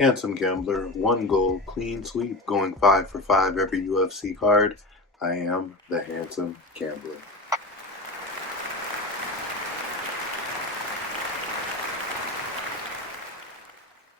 Handsum Gambler, one goal, clean sweep, going 5 for 5 every UFC card. I am the Handsome Gambler.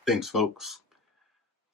Thanks, folks.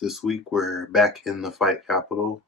This week we're back in the fight capital,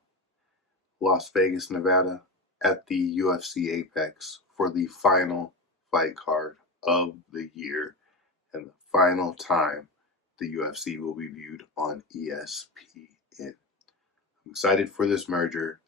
Las Vegas, Nevada, at the UFC Apex for the final fight card of the year and the final time the UFC will be viewed on ESPN. I'm excited for this merger.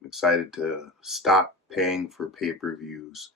I'm excited to stop paying for pay-per-views,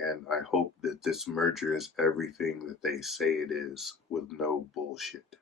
and I hope that this merger is everything that they say it is with no bullshit.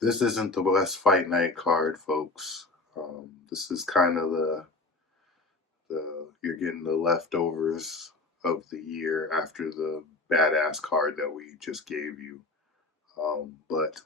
This isn't the best fight night card, folks. This is kind of the you're getting the leftovers of the year after the badass card that we just gave you. But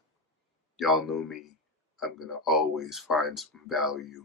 y'all know me. I'm gonna always find some value,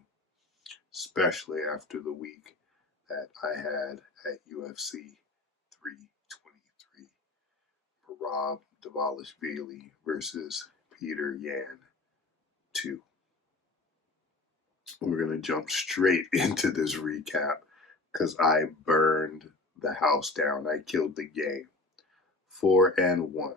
especially after the week that I had at UFC 323. Rob Bailey versus Peter Yan 2. We're going to jump straight into this recap because I burned the house down. I killed the game. 4-1.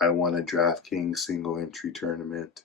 I won a DraftKings single entry tournament.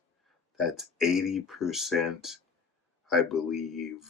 That's 80%, I believe,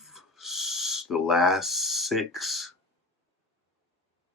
the last 6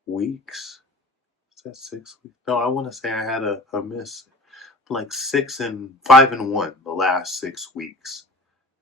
weeks. Is that 6 weeks? No, I want to say I had a miss like 5-1 the last 6 weeks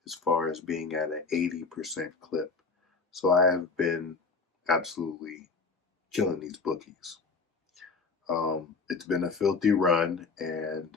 as far as being at an 80% clip. So I have been absolutely killing these bookies. It's been a filthy run, and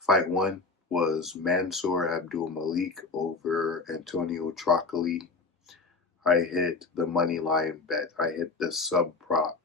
fight one was Mansour Abdul Malik over Antonio Trocoli. I hit the money line bet. I hit the sub prop.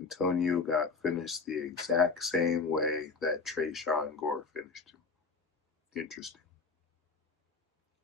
Antonio got finished the exact same way that Tresean Gore finished him. Interesting.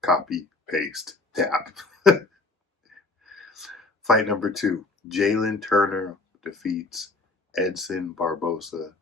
Copy, paste, tap. Fight number 2. Jalen Turner defeats Edson Barbosa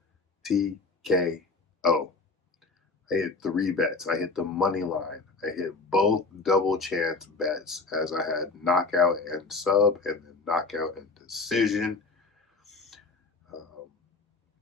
TKO. I hit 3 bets. I hit the money line. I hit both double chance bets as I had knockout and sub and then knockout and decision.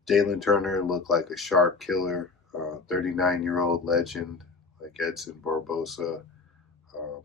Jalen Turner looked like a sharp killer, 39-year-old legend like Edson Barbosa. Um,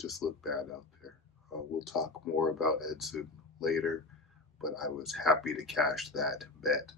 just looked bad out there. We'll talk more about Edson later, but I was happy to cash that bet.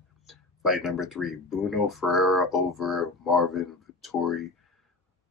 Fight number 3, Bruno Ferreira over Marvin Vettori.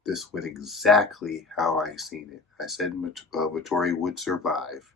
This went exactly how I seen it. I said Vettori would survive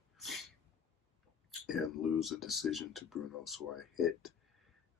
and lose a decision to Bruno, so I hit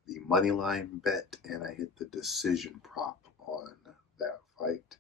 the money line bet and I hit the decision prop on that fight.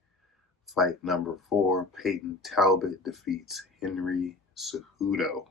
Fight number 4, Peyton Talbot defeats Henry Cejudo.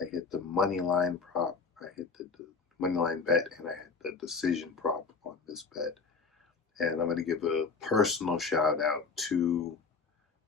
I hit the money line prop, I hit the money line bet, and I hit the decision prop on this bet. And I'm going to give a personal shout out to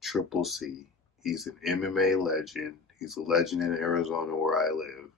Triple C. He's an MMA legend. He's a legend in Arizona where I live.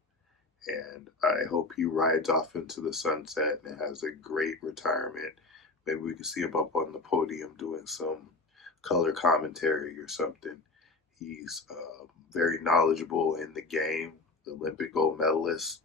And I hope he rides off into the sunset and has a great retirement. Maybe we can see him up on the podium doing some color commentary or something. He's very knowledgeable in the game, the Olympic gold medalist,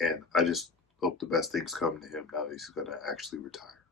and I just hope the best things come to him now that he's going to actually retire.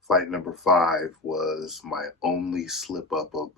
Fight number 5 was my only slip up of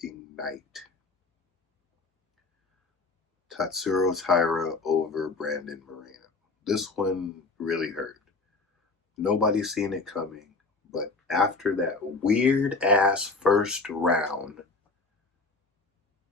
the night. Tatsuro Taira over Brandon Moreno. This one really hurt. Nobody seen it coming, but after that weird ass first round,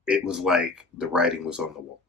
it was like the writing was on the wall.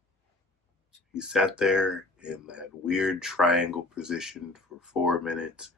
He sat there in that weird triangle position for 4 minutes.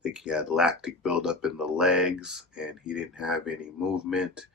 I think he had lactic buildup in the legs and he didn't have any movement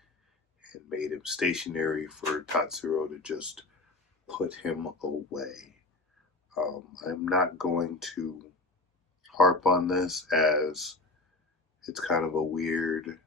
and made him stationary for Tatsuro to just put him away. I'm not going to harp on this as it's kind of a weird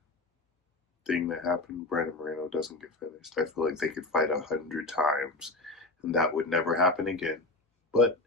thing that happened. Brandon Moreno doesn't get finished. I feel like they could fight 100 times and that would never happen again. But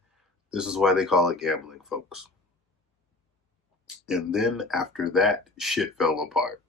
This is why they call it gambling, folks. And then after that, shit fell apart.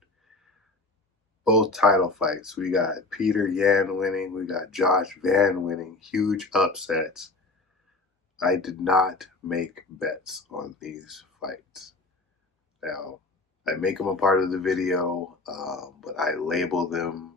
Both title fights. We got Peter Yan winning. We got Josh Van winning. Huge upsets. I did not make bets on these fights. Now, I make them a part of the video, but I label them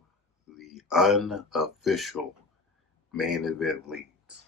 the unofficial main event leads.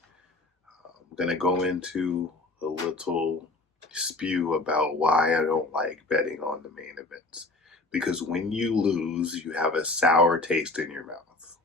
I'm going to go into a little spew about why I don't like betting on the main events. Because when you lose, you have a sour taste in your mouth.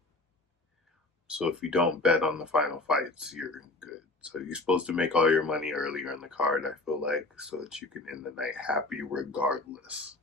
So if you don't bet on the final fights, you're good. So you're supposed to make all your money earlier in the card, I feel like, so that you can end the night happy regardless.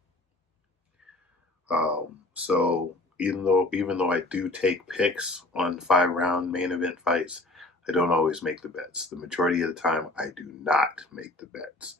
So even though I do take picks on 5-round main event fights, I don't always make the bets. The majority of the time, I do not make the bets.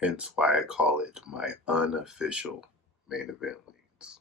Hence why I call it my unofficial main event leads.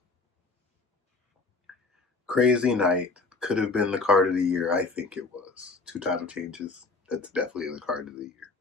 Crazy night. Could have been the card of the year. I think it was. 2 title changes. That's definitely the card of the year.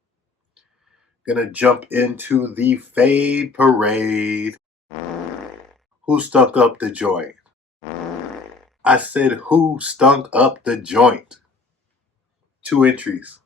Gonna jump into the fade parade. Who stunk up the joint? I said, who stunk up the joint? 2 entries.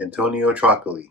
Antonio Trocoli.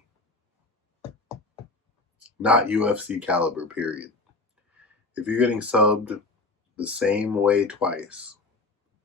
Not UFC caliber, period. If you're getting subbed the same way twice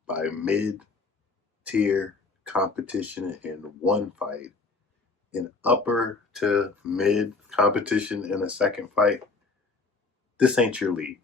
by mid-tier competition in one fight, in upper to mid competition in a second fight, this ain't your league.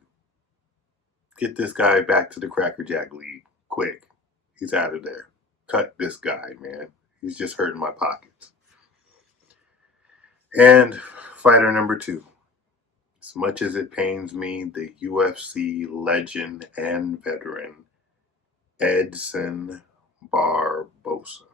Get this guy back to the Cracker Jack League quick. He's out of there. Cut this guy, man. He's just hurting my pockets. And fighter number 2. As much as it pains me, the UFC legend and veteran, Edson Barbosa.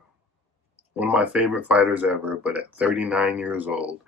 One of my favorite fighters ever, but at 39 years old,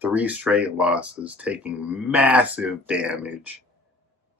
3 straight losses, taking massive damage.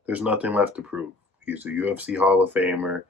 There's nothing left to prove. He's a UFC Hall of Famer,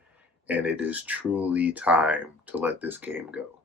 and it is truly time to let this game go.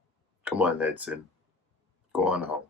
Come on, Edson. Go on home.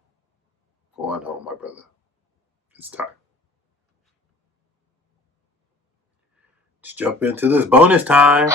Go on home, my brother. It's time. Let's jump into this bonus time.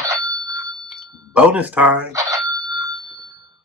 Bonus time.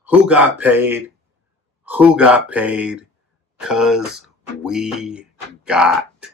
Who got paid? Who got paid? 'Cause we got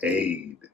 paid.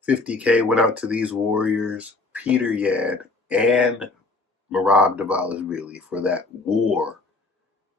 50K went out to these warriors, Peter Yan and Merab Dvalishvili, for that war,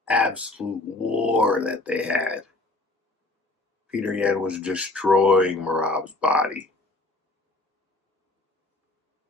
absolute war that they had. Peter Yan was destroying Merab's body.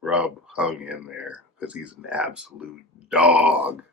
Merab hung in there because he's an absolute dog.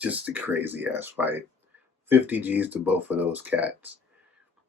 Just a crazy ass fight. 50 G's to both of those cats.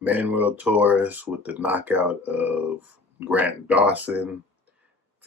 Manuel Torres with the knockout of Grant Dawson.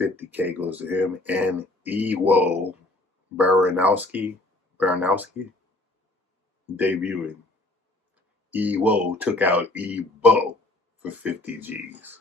50K goes to him. And Iwo Baranowski debuting. Iwo took out Ebo for 50 G's.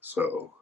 So,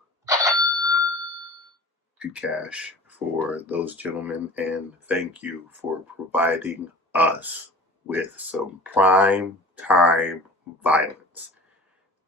good cash for those gentlemen, and thank you for providing us with some prime time violence.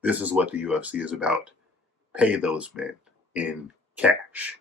This is what the UFC is about. Pay those men in cash.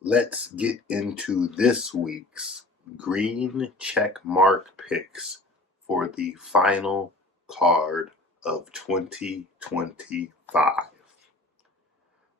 Let's get into this week's green check mark picks for the final card of 2025.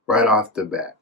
Right off the bat,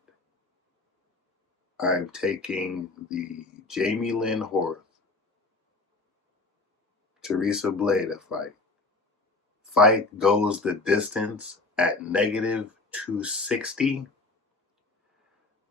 I'm taking the Jamie Lynn Horth, Teresa Bleda fight. Fight goes the distance at -260.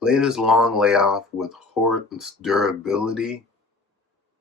Bleda's long layoff with Horton's durability.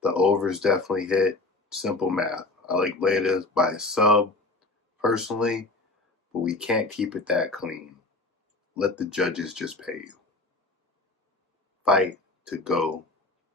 The overs definitely hit. Simple math. I like Bleda by sub personally, but we can't keep it that clean. Let the judges just pay you. Fight to go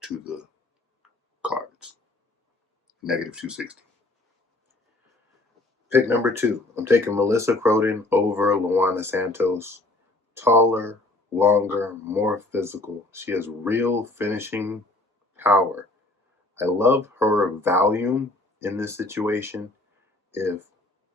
to the cards. -260. Pick number 2. I'm taking Melissa Croden over Luana Santos. Taller, longer, more physical. She has real finishing power. I love her volume in this situation. If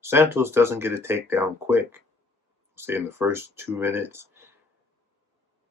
Santos doesn't get a takedown quick, say in the first 2 minutes,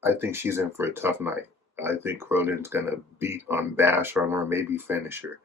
I think she's in for a tough night. I think Cronin's going to beat on Bash on her, maybe finish her.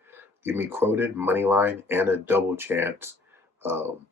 Give me Cronin, money line, and a double chance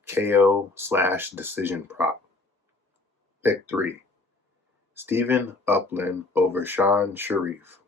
KO/decision prop. Pick 3. Stephen Upland over Sean Sharif.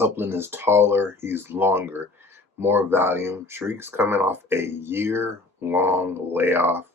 Upland is taller, he's longer, more volume. Sharif's coming off a year-long layoff,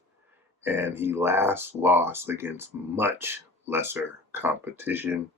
and he last lost against much lesser competition.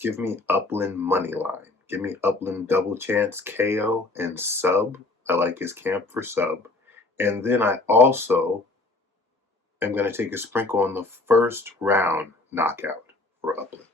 Give me Upland money line. Give me Upland double chance KO and sub. I like his camp for sub. And then I also am going to take a sprinkle on the first round knockout for Upland.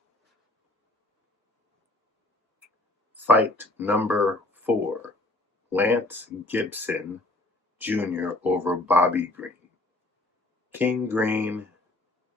Fight number 4. Lance Gibson Jr. over Bobby Green. King Green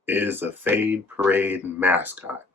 is a Fade Parade mascot.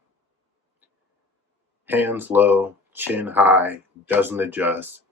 Hands low, chin high, doesn't adjust.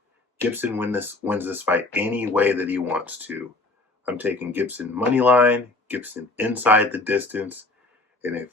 Gibson wins this fight any way that he wants to. I'm taking Gibson money line, Gibson inside the distance, and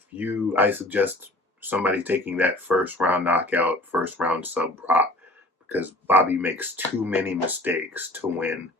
I suggest somebody taking that first round knockout, first round sub prop, because Bobby makes too many mistakes to win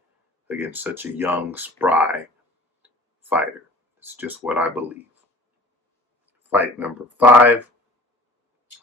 against such a young, spry fighter. It's just what I believe. Fight number 5.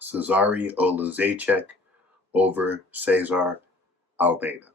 Cesare Olazejczyk over Cesar Almeida.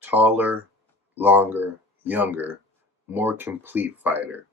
Taller, longer, younger, more complete fighter,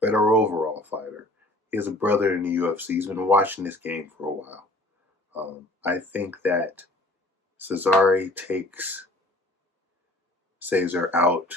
better overall fighter. He has a brother in the UFC. He's been watching this game for a while. I think that Cesare takes Cesar out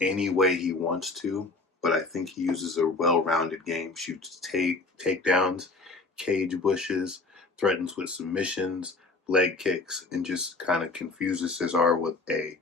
any way he wants to, but I think he uses a well-rounded game, shoots takedowns, cage bushes, threatens with submissions, leg kicks, and just kind of confuses Cesar with a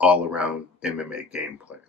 all-around MMA game plan.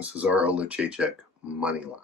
Cesar Olajejczyk money line.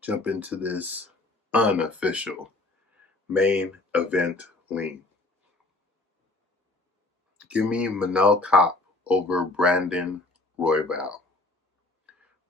Jump into this unofficial main event lean. Give me Manel Kape over Brandon Royval.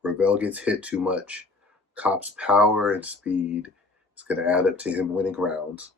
Royval gets hit too much. Kape's power and speed is going to add up to him winning rounds,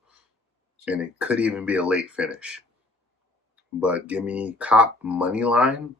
and it could even be a late finish. But give me Kape money line,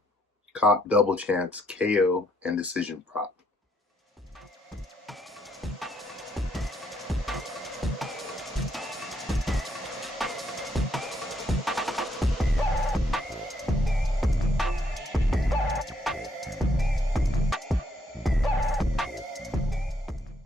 Kape double chance, KO, and decision prop.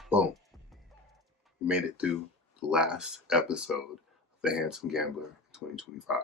Boom. We made it through the last episode of the Handsum Gambler 2025.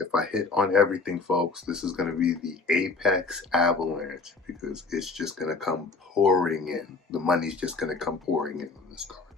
If I hit on everything, folks, this is going to be the apex avalanche because it's just going to come pouring in. The money's just going to come pouring in on this card.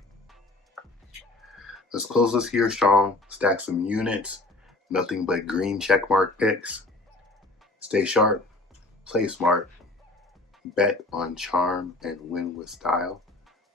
Let's close this here strong, stack some units, nothing but green checkmark picks. Stay sharp, play smart, bet on charm, and win with style.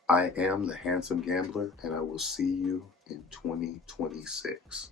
I am the Handsum Gambler, and I will see you in 2026.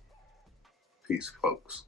Peace, folks.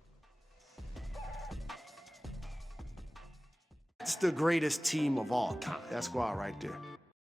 It's the greatest team of all time. That squad right there.